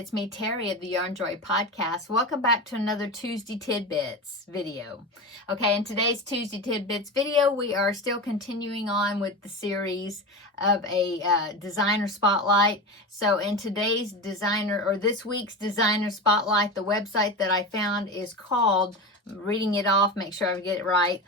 it's me, Terri of the Yarn Joy Podcast. Welcome back to another Tuesday Tidbits video. Okay, in today's Tuesday Tidbits video, we are still continuing on with the series of a designer spotlight. So in today's designer, or this week's designer spotlight, the website that I found is called, reading it off, make sure I get it right,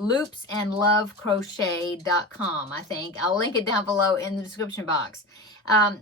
loopsandlovecrochet.com, I think. I'll link it down below in the description box.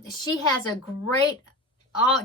She has a great,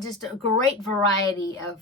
just a great variety of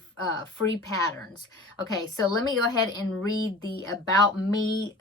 free patterns. Okay, so let me go ahead and read the About Me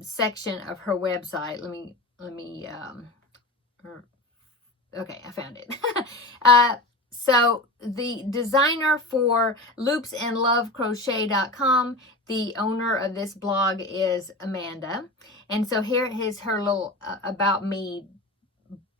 section of her website. Okay, I found it. So the designer for loopsandlovecrochet.com, the owner of this blog is Amanda. And so here is her little About Me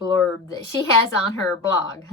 blurb that she has on her blog.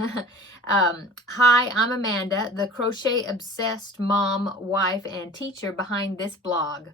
Hi, I'm Amanda, the crochet-obsessed mom, wife, and teacher behind this blog.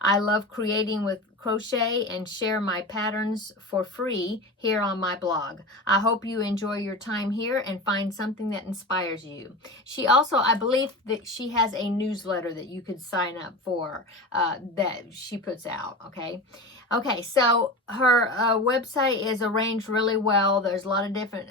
I love creating with crochet and share my patterns for free here on my blog. I hope you enjoy your time here and find something that inspires you. She also, I believe that she has a newsletter that you could sign up for that she puts out, okay? Okay, so her website is arranged really well. There's a lot of different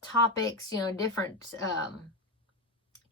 topics, different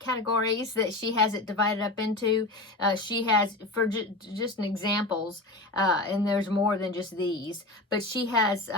categories that she has it divided up into. She has, for just an examples, and there's more than just these, but she has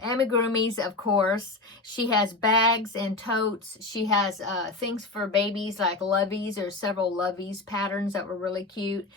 amigurumis, of course. She has bags and totes. She has things for babies like loveys. There's several loveys patterns that were really cute.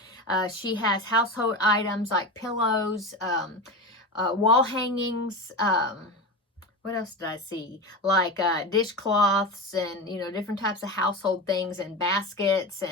She has household items like pillows, wall hangings, what else did I see? Like dishcloths and, different types of household things and baskets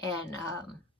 and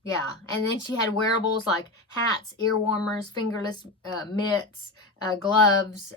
yeah. And then she had wearables like hats, ear warmers, fingerless mitts, gloves,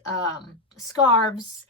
scarves.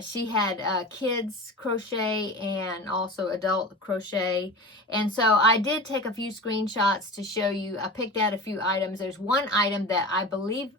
She had kids crochet and also adult crochet. And so I did take a few screenshots to show you. I picked out a few items. There's one item that I believe,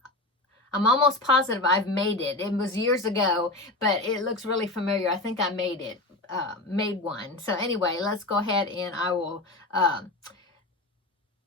I'm almost positive I've made it. It was years ago, but it looks really familiar. I think I made one. So anyway, let's go ahead and I will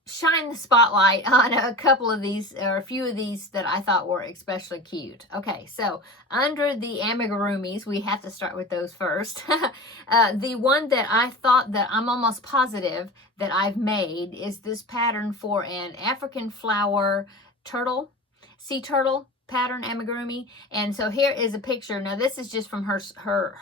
shine the spotlight on a couple of these, or a few of these that I thought were especially cute. Okay, so under the amigurumis, we have to start with those first. The one that I thought that I'm almost positive that I've made is this pattern for an African flower turtle, sea turtle pattern amigurumi. And so here is a picture. Now this is just from her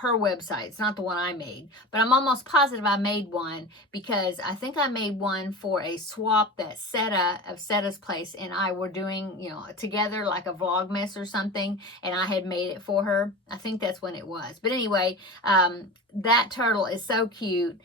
website. It's not the one I made, but I'm almost positive I made one because I think I made one for a swap that Seta's place and I were doing, together like a Vlogmas or something, and I had made it for her. I think that's when it was. But anyway, that turtle is so cute.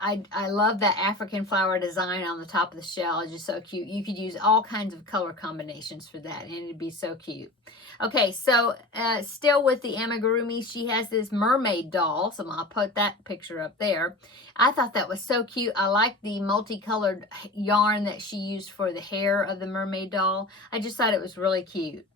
I love that African flower design on the top of the shell. It's just so cute. You could use all kinds of color combinations for that, and it'd be so cute. Okay, so still with the amigurumi, she has this mermaid doll, so I'll put that picture up there. I thought that was so cute. I like the multicolored yarn that she used for the hair of the mermaid doll. I just thought it was really cute.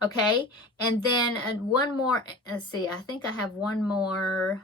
Okay, and then one more, let's see, I think I have one more.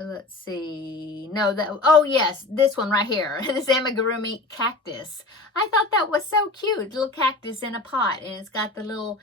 Let's see. No, oh yes, this one right here. This amigurumi cactus. I thought that was so cute. Little cactus in a pot, and it's got the little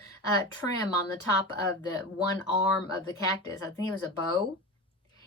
trim on the top of the one arm of the cactus. I think it was a bow.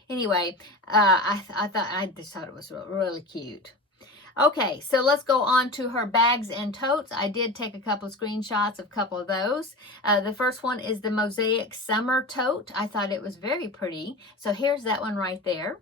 Anyway, I just thought it was really cute. Okay, so let's go on to her bags and totes. I did take a couple of screenshots of a couple of those. The first one is the Mosaic Summer Tote. I thought it was very pretty. So here's that one right there.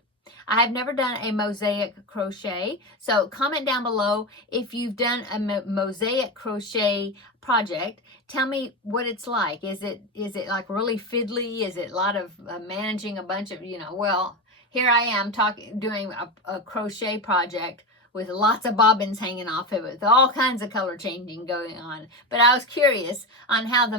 I have never done a mosaic crochet, so comment down below if you've done a mosaic crochet project. Tell me what it's like. Is it like really fiddly? Is it a lot of managing a bunch of, well, here I am doing a crochet project with lots of bobbins hanging off of it, with all kinds of color changing going on. But I was curious on how the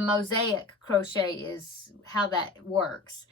mosaic crochet is, how that works.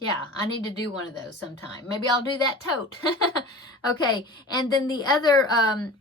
Yeah, I need to do one of those sometime. Maybe I'll do that tote. Okay, and then the other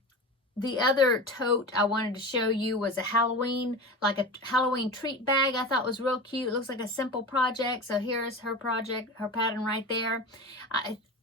The other tote I wanted to show you was a Halloween, like a Halloween treat bag. I thought was real cute. It looks like a simple project. So here's her project, her pattern right there.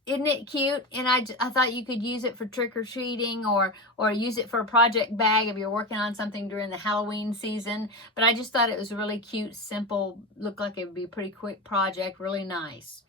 Isn't it cute? And I thought you could use it for trick-or-treating or use it for a project bag if you're working on something during the Halloween season. But I just thought it was really cute, simple, looked like it would be a pretty quick project, really nice.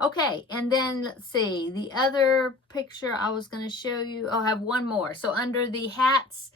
Okay, and then let's see, the other picture I was going to show you, I have one more. So under the hats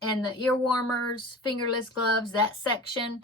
and the ear warmers, fingerless gloves, that section,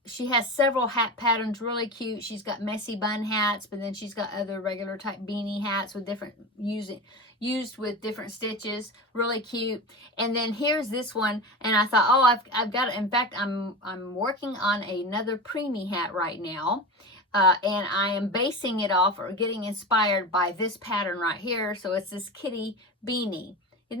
she has several hat patterns, really cute. She's got messy bun hats, but then she's got other regular type beanie hats with different, used with different stitches, really cute. And then here's this one, and I thought, oh, I've got it. In fact, I'm working on another preemie hat right now. And I am basing it off or getting inspired by this pattern right here. So it's this kitty beanie. Isn't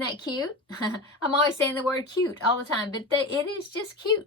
that cute? I'm always saying the word cute all the time, but it is just cute.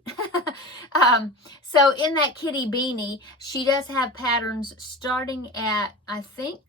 So in that kitty beanie, she does have patterns starting at, I think,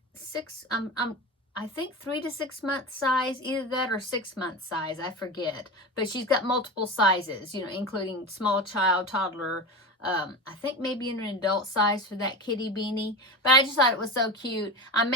I think 3 to 6 month size, either that or 6 month size, I forget. But she's got multiple sizes, including small child, toddler, I think maybe in an adult size for that kitty beanie. But I just thought it was so cute. I'm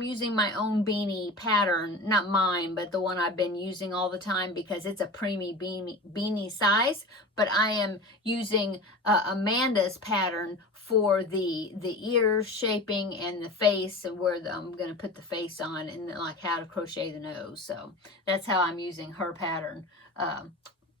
using my own beanie pattern, not mine, but the one I've been using all the time because it's a preemie beanie size. But I am using Amanda's pattern for the ear shaping and the face, and where I'm going to put the face on, and like how to crochet the nose. So that's how I'm using her pattern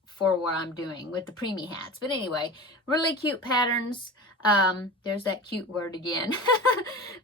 for what I'm doing with the preemie hats. But anyway, really cute patterns. There's that cute word again.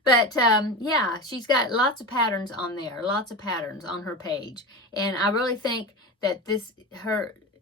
But yeah, she's got lots of patterns on there, lots of patterns on her page. And I really think that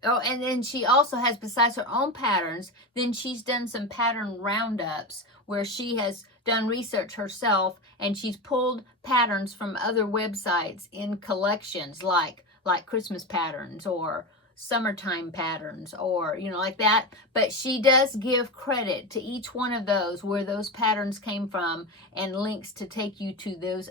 oh, and then she also has, besides her own patterns, then she's done some pattern roundups where she has done research herself, and she's pulled patterns from other websites in collections like Christmas patterns or summertime patterns, or like that. But she does give credit to each one of those, where those patterns came from, and links to take you to those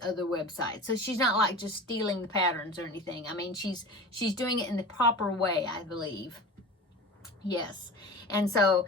other websites. So she's not like just stealing the patterns or anything. I mean, she's doing it in the proper way, I believe. Yes. And so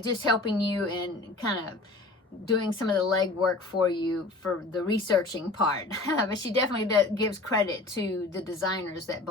just helping you and kind of doing some of the legwork for you for the researching part. But she definitely gives credit to the designers that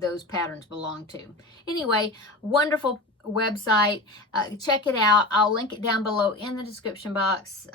those patterns belong to. Anyway, wonderful website. Check it out. I'll link it down below in the description box.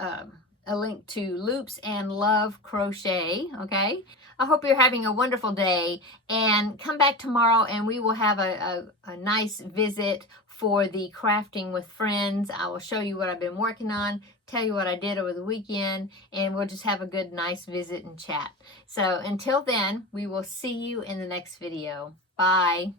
A link to Loops and Love Crochet. Okay. I hope you're having a wonderful day, and come back tomorrow and we will have a nice visit for the Crafting with Friends. I will show you what I've been working on, tell you what I did over the weekend, and we'll just have a good, nice visit and chat. So until then, we will see you in the next video. Bye.